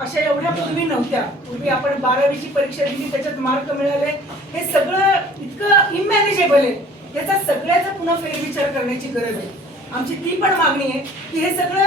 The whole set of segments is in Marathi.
अशा एवढ्या पूर्वी नव्हत्या. पूर्वी आपण 12वीची परीक्षा दिली, त्याच्यात मार्क मिळाले, हे सगळं इतकं इमॅनेजेबल आहे. याचा सगळ्याचा पुन्हा फेरविचार करण्याची गरज आहे. आमची ती पण मागणी आहे की हे सगळं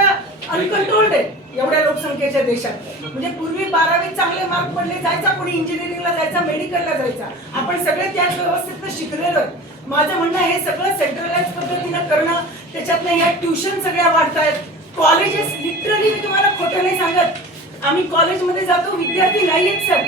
अनकंट्रोल्ड आहे एवढ्या लोकसंख्येच्या देशात. म्हणजे पूर्वी 12वीत चांगले मार्क पडले, जायचा कोणी इंजिनिअरिंगला जायचा, मेडिकलला जायचा. आपण सगळे त्याच व्यवस्थेत शिकलेलो आहे. माझं म्हणणं हे सगळं सेंट्रलाइज पद्धतीनं करणं, त्याच्यातनं या ट्युशन सगळ्या वाढतायत. कॉलेजेस लिटरली, मी तुम्हाला खोटं नाही सांगत, आम्ही कॉलेजमध्ये जातो, विद्यार्थी नाही आहेत सर.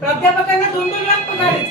प्राध्यापकांना 2-2 लाख पगार आहेत,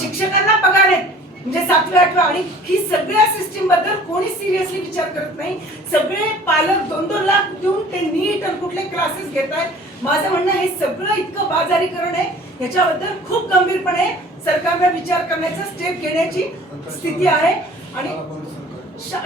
शिक्षकांना पगार आहेत, म्हणजे 7वी 8वी. आणि ही सगळ्या सिस्टीम बद्दल कोणी सिरियसली विचार करत नाही. सगळे पालक 2-2 लाख देऊन ते नीट आणि कुठले क्लासेस घेत आहेत. माझं म्हणणं हे सगळं इतकं बाजारीकरण आहे, याच्याबद्दल खूप गंभीरपणे सरकारला विचार करण्याचा स्टेप घेण्याची स्थिती आहे. आणि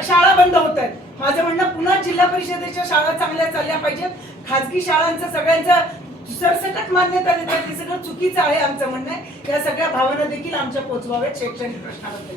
शाळा बंद होत आहेत. माझं म्हणणं पुन्हा जिल्हा परिषदेच्या शाळा चांगल्या चालल्या पाहिजेत. खाजगी शाळांचं सगळ्यांचं सरसकट मान्यता देतात, हे सगळं चुकीचं आहे आमचं म्हणणं आहे. या सगळ्या भावना देखील आमच्या पोहोचवाव्यात शैक्षणिक प्रश्नाबद्दल.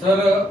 सर